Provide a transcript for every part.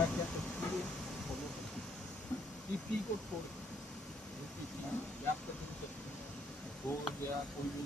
क्या क्या सीपी को छोड़ हो गया, कोई भी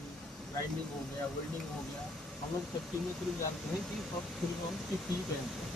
ग्राइंडिंग हो गया, वेल्डिंग हो गया, हम लोग सेफ्टी में सिर्फ जानते हैं कि सब सिर्फ हम सीपी पहनते हैं।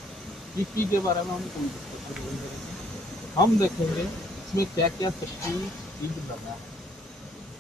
सीपी के बारे में हम कोई डिस्कशन नहीं करेंगे। हम देखेंगे इसमें क्या क्या सेफ्टी यूज करना है,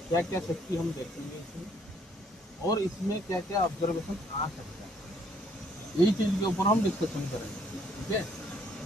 क्या क्या सेफ्टी हम देखेंगे इसमें, और इसमें क्या क्या ऑब्जर्वेशन आ सकता है, यही चीज़ के ऊपर हम डिस्कशन करेंगे। ठीक है,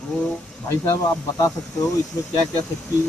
तो भाई साहब आप बता सकते हो इसमें क्या क्या सेफ्टी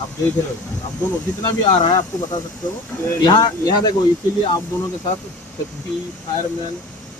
आप देख रहे हो, आप दोनों जितना भी आ रहा है आपको बता सकते हो। यहाँ यहाँ देखो, इसीलिए आप दोनों के साथ सेफ्टी फायरमैन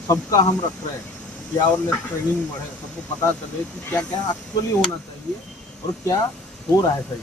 सबका हम रख रहे हैं कि अवेयरनेस ट्रेनिंग बढ़े, सबको पता चले कि क्या क्या एक्चुअली होना चाहिए और क्या हो रहा है सही।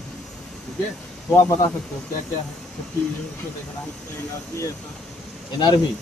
ठीक है, तो आप बता सकते हो क्या क्या है सेफ्टी इसमें देखना है। एनआरबी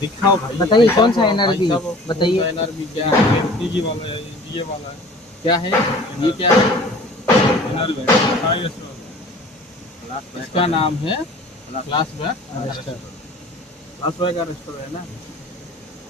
दिखाओ भाई, बताइए कौन सा एनआरबी बताइए। एनआरबी क्या है, ये वाला है, ये वाला है, क्या है ये, क्या है इसका नाम है flash back arrester. Flash back arrester है ना।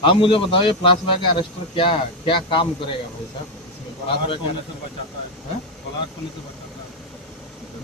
अब मुझे बताओ ये फ्लैश बैक अरेस्टर क्या क्या काम करेगा भाई साहब इसमें? फ्लैश बैक होने से बचाता है, ब्लास्ट होने से बचाता है,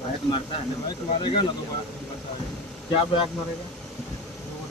बैक मारता है ना, बैक मारेगा ना तो बचाएगा। क्या बैक मारेगा?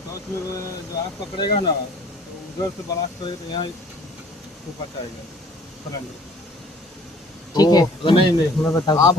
जो आप पकड़ेगा ना तो उधर से ब्लास्ट करेगा तो यहाँ इसको बचाएगा सिलेंडर। ठीक है, तो नहीं नहीं मैं बताऊँ। आप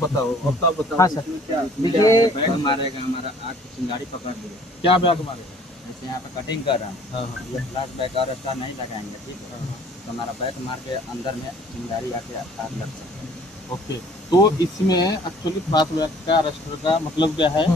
बताओ, आप बताओ। हाँ सर, देखिए बैग मारेगा हमारा, आग की चिंगारी पकड़ देगा। क्या बैग मारेगा? जैसे यहाँ पे कटिंग कर रहा हूँ, हाँ ये फ्लैश बैग और एक्स्ट्रा नहीं लगाएंगे, ठीक है, तो हमारा बैग मार के अंदर में चिंगारी आके आग लग सकता है। ओके, तो इसमें एक्चुअली फ्लैश बैक का अरेस्टर का मतलब क्या है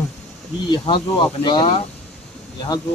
कि यहाँ जो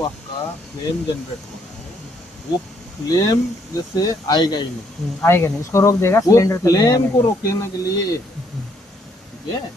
आपका फ्लेम जनरेट हो रहा है वो फ्लेम जैसे आएगा ही नहीं, आएगा नहीं, इसको रोक देगा, वो सिलेंडर तक नहीं फ्लेम आएगा। को रोकने के लिए, ठीक है,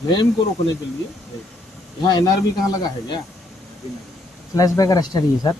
फ्लेम को रोकने के लिए यहाँ एनआरबी कहाँ लगा है क्या? फ्लैश बैक अरेस्टर ही है सर।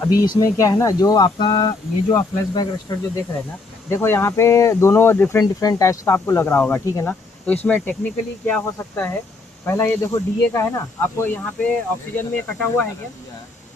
अभी इसमें क्या है ना, जो आपका ये जो आप फ्लैश बैक अरेस्टर जो देख रहे हैं ना, देखो यहाँ पे दोनों डिफरेंट टाइप्स का आपको लग रहा होगा, ठीक है ना। तो इसमें टेक्निकली क्या हो सकता है, पहला ये देखो डीए का है ना, आपको यहाँ पे ऑक्सीजन में कटा हुआ है क्या?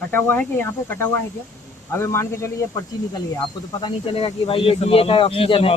कटा हुआ है कि यहाँ पे कटा हुआ है क्या? अभी मान के चलिए ये पर्ची निकल गई, आपको तो पता नहीं चलेगा कि भाई ये डीए का ऑक्सीजन है।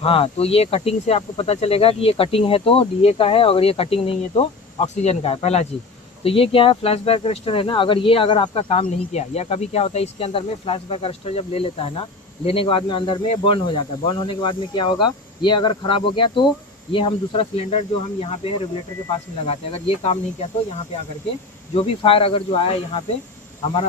हाँ, तो ये कटिंग से आपको पता चलेगा कि ये कटिंग है तो डीए का है, अगर ये कटिंग नहीं है तो ऑक्सीजन का है, पहला चीज़। तो ये क्या है, फ्लैश बैक अरेस्टर है ना, अगर आपका काम नहीं किया, या कभी क्या होता है इसके अंदर में फ्लैश बैक अरेस्टर जब ले लेता है ना, लेने के बाद में अंदर में बर्न हो जाता है। बर्न होने के बाद में क्या होगा, ये अगर ख़राब हो गया तो ये हम दूसरा सिलेंडर जो हम यहाँ पे है रेगुलेटर के पास में लगाते हैं, अगर ये काम नहीं किया तो यहाँ पे आकर के जो भी फायर अगर जो आया यहाँ पे हमारा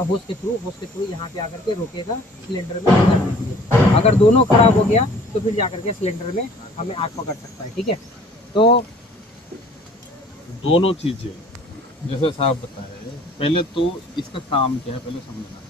होस के थ्रू यहाँ पे आकर के रोकेगा सिलेंडर में अंदर। अगर दोनों खराब हो गया तो फिर जाकर के सिलेंडर में हमें आग पकड़ सकता है। ठीक है, तो दोनों चीजें जैसे साहब बताए, पहले तो इसका काम क्या है पहले समझना है।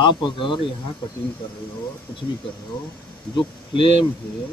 आप अगर यहाँ कटिंग कर रहे हो, कुछ भी कर रहे हो, जो फ्लेम है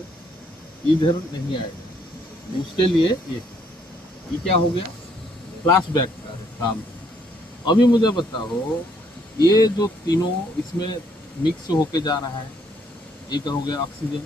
इधर नहीं आएगा, उसके लिए ये क्या हो गया, फ्लैश बैक का काम। अभी मुझे बताओ ये जो तीनों इसमें मिक्स होके जा रहा है, एक हो गया ऑक्सीजन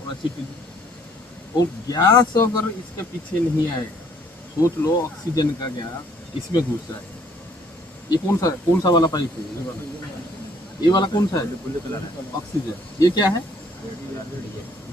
और एसिटिक, और गैस अगर इसके पीछे नहीं आएगा, सोच लो ऑक्सीजन का गैस इसमें घुस जाएगा। ये कौन सा वाला पाइप है? ये वाला कौन सा है? ऑक्सीजन। ये क्या है?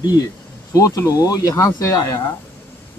डीए। सोच लो यहाँ से आया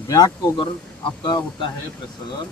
बैक को, अगर आपका होता है प्रेशर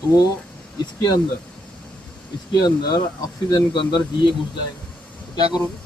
तो इसके अंदर ऑक्सीजन के अंदर डीए घुस जाएगा, तो क्या करोगे?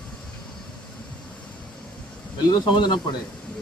पहले तो समझना पड़ेगा।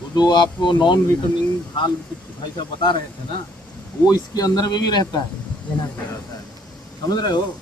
तो जो आपको नॉन रिटर्निंग हाल भाई साहब बता रहे थे ना, वो इसके अंदर में भी रहता है, समझ रहे हो?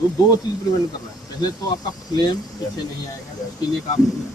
वो दो चीज़ प्रिवेंट कर रहा है। पहले तो आपका फ्लेम पीछे नहीं आएगा, उसके लिए काम नहीं है।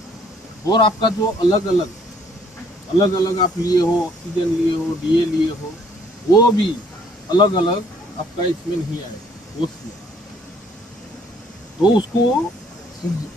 और आपका जो अलग अलग आप लिए हो, ऑक्सीजन लिए हो, डीए लिए हो, वो भी अलग अलग आपका इसमें नहीं आएगा, तो उसको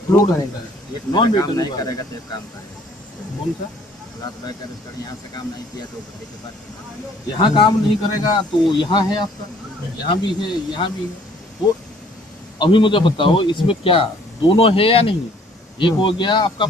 फ्लो करेगा। नॉन काम नहीं रिटर्निंग करेगा तो एक काम करेगा, कौन सा? फ्लैश बैक अरेस्टर यहाँ से काम नहीं किया तो ऊपर के बाद यहाँ काम नहीं करेगा तो यहाँ है आपका, यहाँ भी है, यहाँ भी है। तो अभी मुझे बताओ इसमें क्या दोनों है या नहीं? एक हो गया आपका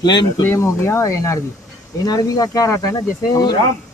फ्लेम हो गया, और एनआरबी का क्या रहता है ना, जैसे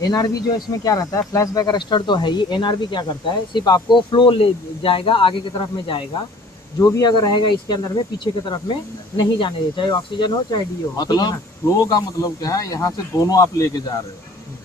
एनआरबी जो इसमें क्या रहता है, फ्लैश बैक अरेस्टर तो है ही, एनआरबी क्या करता है, सिर्फ आपको फ्लो ले जाएगा, आगे की तरफ में जाएगा, जो भी अगर रहेगा इसके अंदर में पीछे की तरफ में नहीं जाने दे, चाहे ऑक्सीजन हो चाहे डी हो। मतलब फ्लो का मतलब क्या है, यहाँ से दोनों आप लेके जा रहे हो,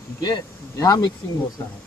ठीक है, यहाँ मिक्सिंग होता है।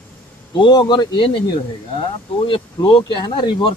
तो अगर ये नहीं रहेगा तो ये फ्लो क्या है ना, रिवर्स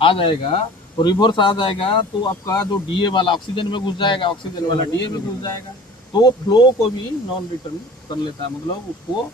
आ जाएगा। तो रिवर्स आ जाएगा तो आपका जो डीए वाला ऑक्सीजन में घुस जाएगा, ऑक्सीजन वाला डीए में घुस जाएगा, तो फ्लो को भी नॉन रिटर्न कर लेता है, मतलब उसको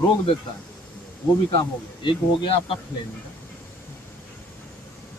रोक देता है। वो भी काम हो गया। एक हो गया आपका फ्लेम का,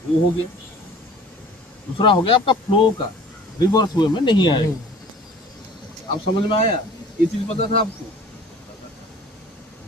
वो हो गया। दूसरा हो गया आपका फ्लो का, रिवर्स हुए में नहीं आएगा। आप समझ में आया? ये चीज पता था आपको?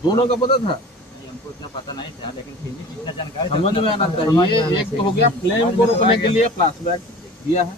दोनों का पता था? ये हमको इतना पता नहीं था, लेकिन फिर भी इतना जानकारी समझ में आना चाहिए। एक तो हो गया फ्लेम को रोकने के लिए फ्लैशबैक दिया है,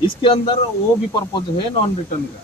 इसके अंदर वो भी पर्पज है नॉन रिटर्न का।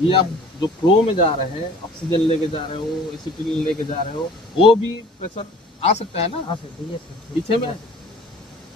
ये आप जो फ्लो में जा रहे हैं, ऑक्सीजन लेके जा रहे हो, एसिटिलीन लेके जा रहे हो, वो भी प्रेशर आ सकता है ना हाँ सर, ये सर पीछे में,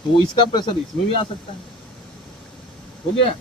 तो इसका प्रेशर इसमें भी आ सकता है। हो गया?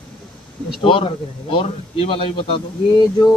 स्टोर करके रहेगा। और ये वाला भी बता दो। ये जो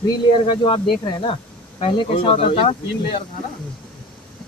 3 लेयर का जो आप देख रहे हैं ना, पहले वही कैसा होता बताओ, था? ये 3 लेयर था ना,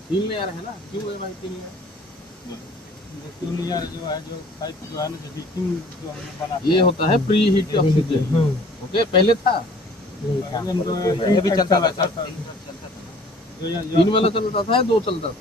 3 लेयर है ना, क्यों है भाई 3 लेयर? यार जो है, जो पाइप जो है ना, जो हीटिंग जो हमने बनाते ये होता है प्री हीट ऑक्सीजन। ओके, पहले था नहीं था। हैं, तो ये भी चलता था था। जो यहाँ- 3 वाला चलता था या 2 चलता था?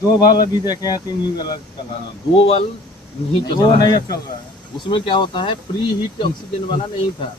दो वाला भी देखे हैं, 3 ही वाला चल रहा है। 2 वाल नहीं चल वो रहा नहीं है। चल रहा है। उसमें क्या होता है, प्री हीट ऑक्सीजन वाला नहीं था।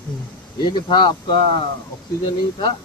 एक था आपका ऑक्सीजन नहीं था,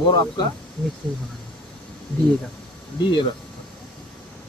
और आपका मिक्सिंग होना दिए का। डी एयर,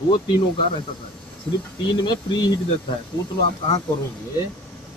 वो तीनों का रहता था। सिर्फ 3 में प्री हीट देता है। सोच लो आप कहाँ करोगे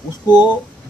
उसको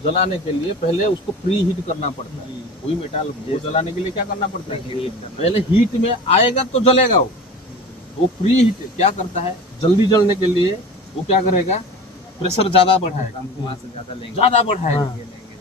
जलाने के लिए, पहले उसको प्री हीट करना पड़ता है। कोई मेटल को जलाने के लिए क्या करना पड़ता है, पहले हीट में आएगा तो जलेगा वो प्री हीट क्या करता है, जल्दी जलने के लिए वो क्या करेगा, प्रेशर ज्यादा बढ़ाएगा, हम वहाँ से ज़्यादा लेंगे। ज्यादा बढ़ाएगा।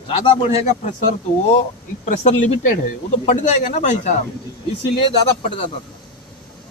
ज्यादा बढ़ेगा प्रेशर, तो वो एक प्रेशर लिमिटेड है, वो तो फट जाएगा ना भाई साहब, इसीलिए ज्यादा फट जाता था।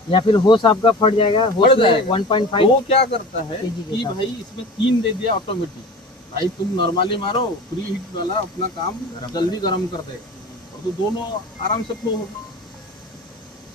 या फिर होस आपका फट जाएगा, होस फट में जाएगा। 1.5 वो क्या करता है केजी के कि हिसाब भाई इसमें 3 दे दिया ऑटोमेटिक, भाई तुम नॉर्मली मारो, प्री हीट वाला अपना काम जल्दी गर्म कर देगा, और तो दोनों आराम से फ्लो होगा।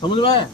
समझ में आया?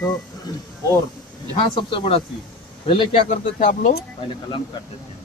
तो और यहाँ सबसे बड़ा चीज, पहले क्या करते थे आप लोग, पहले कलम करते थे,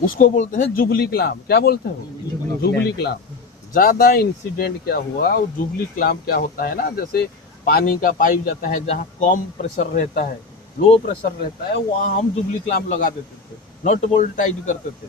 उसको बोलते हैं जुबली क्लाम। क्या बोलते हैं? Jubilee claim. ज्यादा इंसिडेंट क्या हुआ, वो जुबली क्लाम क्या होता है ना, जैसे पानी का पाइप जाता है जहाँ कम प्रेशर रहता है, लो प्रेशर रहता है, वहाँ हम जुबली क्लाम लगा देते थे, नट बोल्ट टाइट करते थे।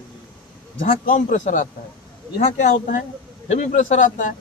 जहाँ कम प्रेशर आता है, यहाँ क्या होता है, हेवी प्रेशर आता है,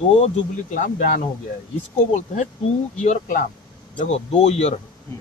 तो जुबली क्लाम बैन हो गया है। इसको बोलते हैं 2 ईयर क्लाम। देखो 2 ईयर है,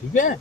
ठीक है,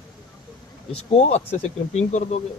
इसको अच्छे से क्रिम्पिंग कर दोगे,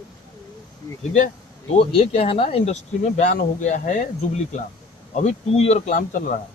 ठीक है। तो ये क्या है ना, इंडस्ट्री में बैन हो गया है जुबली क्लाम, अभी 2 ईयर क्लाम चल रहा है,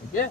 ठीक है।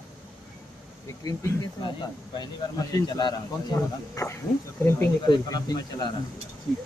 ये क्रिम्पिंग कैसे होता है? पहली बार मैं ये चला रहा हूँ। कौन सा क्रिम्पिंग कलम मैं चला रहा हूँ।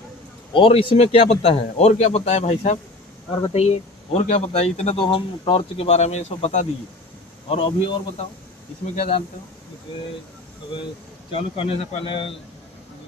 और इसमें क्या पता है, और क्या पता है भाई साहब, और बताइए। और क्या पता है? इतना तो हम टॉर्च के बारे में ये सब बता दिए, और अभी और बताओ इसमें क्या जानते हो? जैसे अब चालू करने से पहले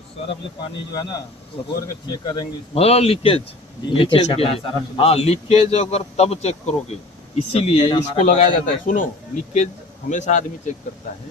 सरफ जो पानी जो है ना, तो घोर के चेक करेंगे। मतलब लीकेज लीकेज के लिए, हाँ लीकेज अगर तब चेक करोगे, इसीलिए इसको लगाया जाता है। सुनो, लीकेज हमेशा आदमी चेक करता है।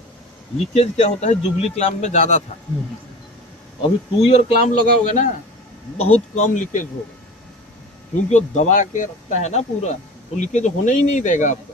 लीकेज क्या होता है, जुबली क्लाम में ज्यादा था, अभी 2 ईयर क्लाम लगाओगे ना, बहुत कम लीकेज होगा, क्योंकि वो दबा के रखता है ना पूरा, तो लीकेज होने ही नहीं देगा आपका।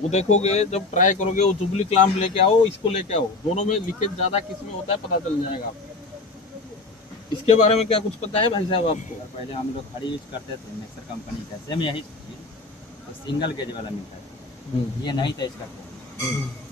वो देखोगे जब ट्राई करोगे, वो जुबली क्लाम लेके आओ, इसको लेके आओ, दोनों में लीकेज ज्यादा किस में होता है पता चल जाएगा आपको। इसके बारे में क्या कुछ पता है भाई साहब आपको? पहले हम लोग घड़ी यूज करते थे मिक्सर कंपनी का, सेम यही चीज, तो सिंगल गेज वाला मिलता है, ये नहीं था इसका।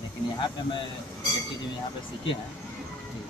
लेकिन यहाँ पे मैं एक चीज यहाँ पे सीखे हैं,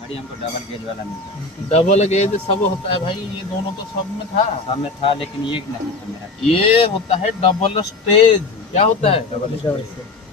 घड़ी हमको डबल गेज वाला मिलता है। डबल गेज सब होता है भाई, ये दोनों तो सब में था, सब में था, लेकिन ये नहीं था मेरा। ये होता है डबल स्टेज। क्या होता है?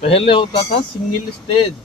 पहले होता था सिंगल स्टेज,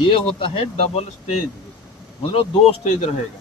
ये होता है डबल स्टेज, मतलब 2 स्टेज रहेगा।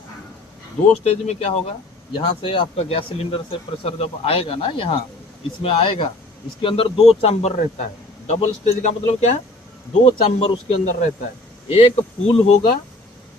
2 स्टेज में क्या होगा, यहाँ से आपका गैस सिलेंडर से प्रेशर जब आएगा ना, यहाँ इसमें आएगा, इसके अंदर 2 चैम्बर रहता है। डबल स्टेज का मतलब क्या है, 2 चैम्बर उसके अंदर रहता है। एक फुल होगा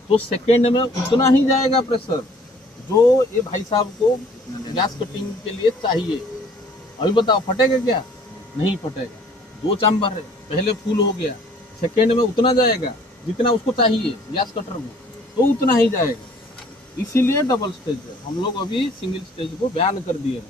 तो सेकेंड में उतना ही जाएगा प्रेशर जो ये भाई साहब को गैस कटिंग के लिए चाहिए। अभी बताओ फटेगा क्या? नहीं फटेगा। 2 चैम्बर है, पहले फुल हो गया, सेकेंड में उतना जाएगा जितना उसको चाहिए गैस कटर में, तो उतना ही जाएगा। इसीलिए डबल स्टेज है। हम लोग अभी सिंगल स्टेज को बैन कर दिए हैं,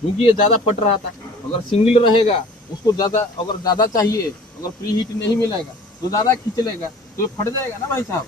क्योंकि ये ज़्यादा फट रहा था। अगर सिंगल रहेगा, उसको ज़्यादा अगर ज़्यादा चाहिए, अगर प्री हीट नहीं मिलेगा तो ज़्यादा खींच लेगा, तो ये फट जाएगा ना भाई साहब।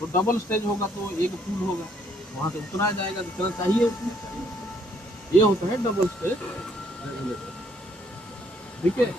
तो डबल स्टेज होगा तो एक पुल होगा, वहाँ से उतना जाएगा जितना चाहिए उतना। ये होता है डबल स्टेज रेगुलेटर। ठीक है,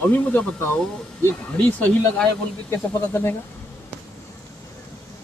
अभी मुझे बताओ, ये घड़ी सही लगाए बोल के कैसे पता चलेगा?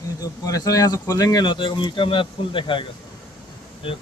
ये जो प्रेशर यहाँ से खोलेंगे ना तो एक मीटर में फुल दिखाएगा सर, एक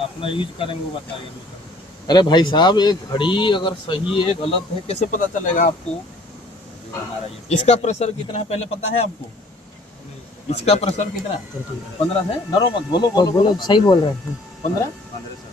अपना यूज करेंगे वो बताएगा मीटर। अरे भाई साहब, एक घड़ी अगर सही है गलत है कैसे पता चलेगा आपको? ये हमारा ये इसका प्रेशर कितना है पहले पता है आपको? इसका प्रेशर कितना है? 15 है। डरो मत, बोलो बोलो बोलो, सही बोल रहे हैं। 15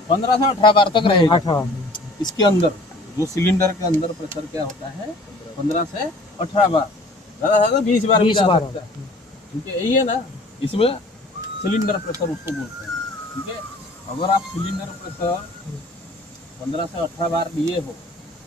15 से 18 बार तक रहेगा। 18 इसके अंदर जो सिलेंडर के अंदर प्रेशर क्या होता है, 15 से 18 बार, ज़्यादा से ज़्यादा 20 बार भी 20 जा बार सकता है। ठीक है, यही है ना, इसमें सिलेंडर प्रेशर उसको बोलते हैं। ठीक है, अगर आप सिलेंडर प्रेशर 15 से 18 बार लिए हो,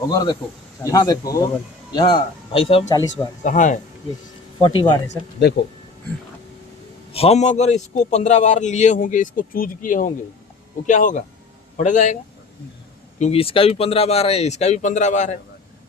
अगर देखो यहाँ देखो, यहाँ भाई साहब 40 बार, कहाँ है, ये 40 बार है सर। देखो हम अगर इसको 15 बार लिए होंगे, इसको चूज किए होंगे, तो क्या होगा? फट जाएगा, क्योंकि इसका भी 15 बार है, इसका भी 15 बार है।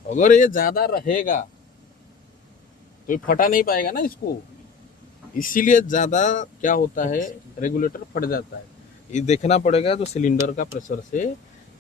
अगर ये ज्यादा रहेगा तो ये फटा नहीं पाएगा ना इसको, इसीलिए ज्यादा क्या होता है, रेगुलेटर फट जाता है। ये देखना पड़ेगा जो सिलेंडर का प्रेशर से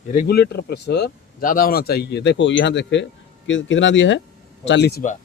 रेगुलेटर प्रेशर ज्यादा होना चाहिए। देखो यहाँ देखे कितना दिया है, 40 बार।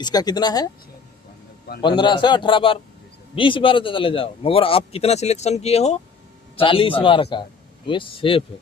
इसका कितना है, 15 से 18 बार, 20 बार तो चले जाओ, मगर आप कितना सिलेक्शन किए हो, 40 बार का, तो ये सेफ है।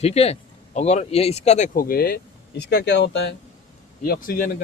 ठीक है, अगर ये इसका देखोगे, इसका क्या होता है, ये ऑक्सीजन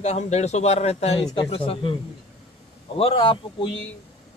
का हम 150 बार रहता है इसका प्रेशर। अगर आप कोई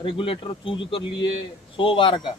रेगुलेटर चूज कर लिए 100 बार का,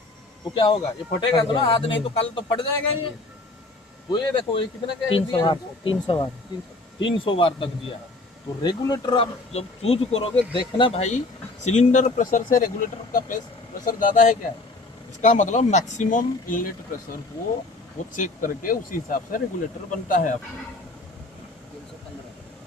तो क्या होगा, ये फटेगा तो ना, आज नहीं तो कल तो फट जाएगा ये। तो ये देखो ये कितना क्या 300 बार, 300 बार तक दिया है। तो रेगुलेटर आप जब चूज करोगे, देखना भाई सिलेंडर प्रेशर से रेगुलेटर का प्रेशर ज़्यादा है क्या, इसका मतलब मैक्सिमम इनलेट प्रेशर को वो चेक करके उसी हिसाब से रेगुलेटर बनता है आपको।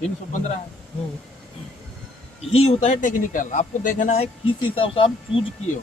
315 है। यही होता है टेक्निकल, आपको देखना है किस हिसाब से आप चूज किए हो।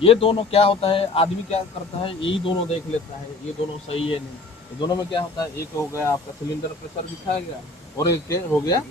ये दोनों क्या होता है, आदमी क्या करता है, यही दोनों देख लेता है, ये दोनों सही है नहीं। ये दोनों में क्या होता है, एक हो गया आपका सिलेंडर प्रेशर दिखाएगा और एक हो गया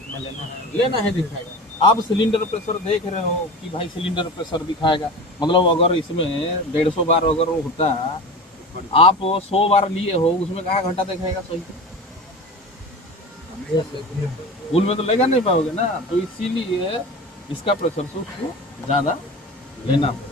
लेना है दिखाएगा। आप सिलेंडर प्रेशर देख रहे हो कि भाई सिलेंडर प्रेशर दिखाएगा, मतलब अगर इसमें 150 बार अगर वो होता है, आप 100 बार लिए हो, उसमें कहाँ घंटा दिखाएगा सही से? फुल में तो लेगा नहीं पाओगे ना। तो इसीलिए इसका प्रेशर से उसको ज़्यादा लेना होगा।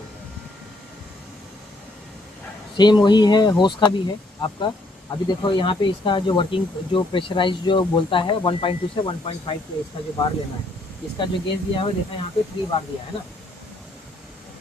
सेम वही है, होस का भी है आपका। अभी देखो यहाँ पे इसका जो वर्किंग जो प्रेशराइज जो बोलता है 1.2 से 1.5 इसका जो बार लेना है। इसका जो गेज दिया हुआ देखा यहाँ पे 3 बार दिया है ना,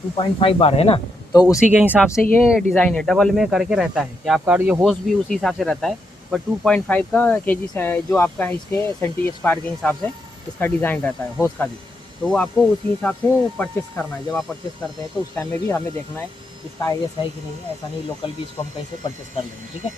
2.5 बार है ना, तो उसी के हिसाब से ये डिज़ाइन है, डबल में करके रहता है कि आपका, और ये होस भी उसी हिसाब से रहता है। पर 2.5 का केजी जो आपका है इसके सेंटीग्रेड स्क्वायर के हिसाब से इसका डिज़ाइन रहता है होस का भी। तो वो आपको उसी हिसाब से परचेस करना है। जब आप परचेस करते हैं तो उस टाइम में भी हमें देखना है इसका IS है कि नहीं है। ऐसा नहीं लोकल भी इसको हम कहीं से परचेस कर लेंगे, ठीक है।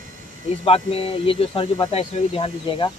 इस बात में ये जो सर जो बताया इसमें भी ध्यान दीजिएगा।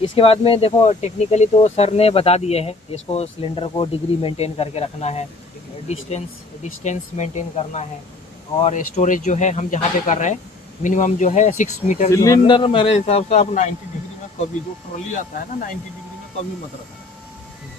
इसके बाद में देखो टेक्निकली तो सर ने बता दिए हैं, इसको सिलेंडर को डिग्री मेंटेन करके रखना है, डिस्टेंस मेंटेन करना है, और स्टोरेज जो है हम जहाँ पे कर रहे हैं मिनिमम जो है 6 मीटर सिलेंडर मेरे हिसाब से आप 90 डिग्री में कभी, जो ट्रॉली आता है ना 90 डिग्री में कभी मत रखना।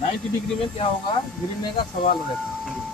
90 डिग्री में क्या होगा, गिरने का सवाल रहता है।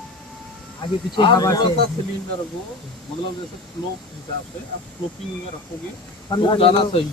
आगे पीछे आप हवा थोड़ा सा से सिलेंडर को मतलब जैसे स्लोप हिसाब से आप स्लोपिंग में रखोगे तो 15 ज़्यादा सही,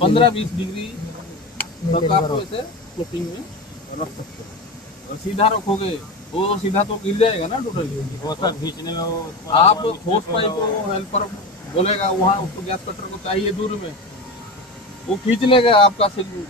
15-20 डिग्री तक आप ऐसे स्लोपिंग में रख सकते हो। और सीधा रखोगे तो सीधा तो गिर जाएगा ना टोटली। वो सब खींचने में वो आप होस पाइप को हेल्पर बोलेगा, वहाँ उसको गैस कटर को चाहिए दूर में, वो खींच लेगा आपका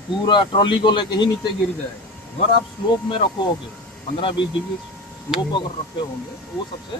पूरा ट्रॉली को लेके ही नीचे गिर जाएगा। अगर आप स्लोप में रखोगे 15-20 डिग्री स्लोप अगर रखे होंगे तो वो सबसे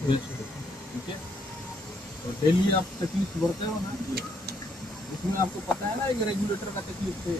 बेस्ट है, ठीक है। तो डेली आप तकलीफ भरते हो ना, इसमें आपको पता है ना एक रेगुलेटर का तकलीफ है,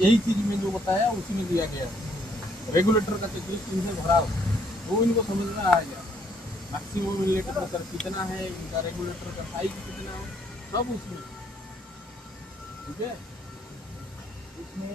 यही चीज़ में जो बताया उसी में दिया गया है। रेगुलेटर का तकलीफ इनसे भरा हो वो इनको समझ में आ गया। मैक्सिमम इनलेट प्रेशर कितना है, इनका रेगुलेटर का साइज कितना है, सब उसमें, ठीक है। इसमें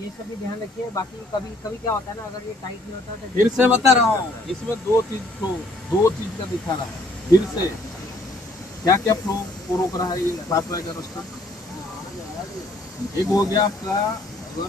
ये सब भी ध्यान रखिए। बाकी कभी कभी क्या होता है ना, अगर ये टाइट नहीं होता तो फिर से बता रहा हूँ, इसमें दो चीज का दिखा रहा है। फिर से क्या क्या फ्लो को रोक रहा है ये फ्लैश बैक एरोस्टेट। एक हो गया आपका, अगर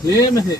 फ्लेम है,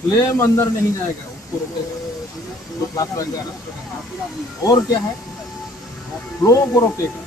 फ्लेम अंदर नहीं जाएगा उसको रोकेगा तो फ्लैश बैक एरोस्टेट। और क्या है, फ्लो को रोकेगा,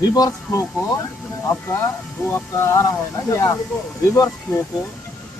रिवर्स फ्लो को आपका, जो आपका आ रहा है ना गैस, रिवर्स फ्लो को,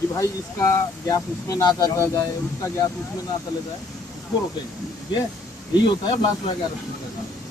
कि भाई इसका गैस उसमें ना चला जाए, उसका गैस उसमें ना चले जाए, उसको रोकेगा। ठीक है, यही होता है फ्लैश बैक एरोस्टेट।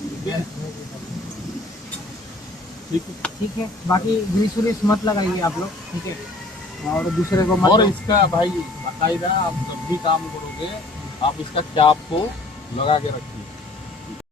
ठीक है, ठीक है। ठीक है। बाकी ग्रीस व्रीस मत लगाइए आप लोग, ठीक है, और दूसरे को और मत। इसका भाई बाकायदा आप जब भी काम करोगे, आप इसका कैप को लगा के रखिए।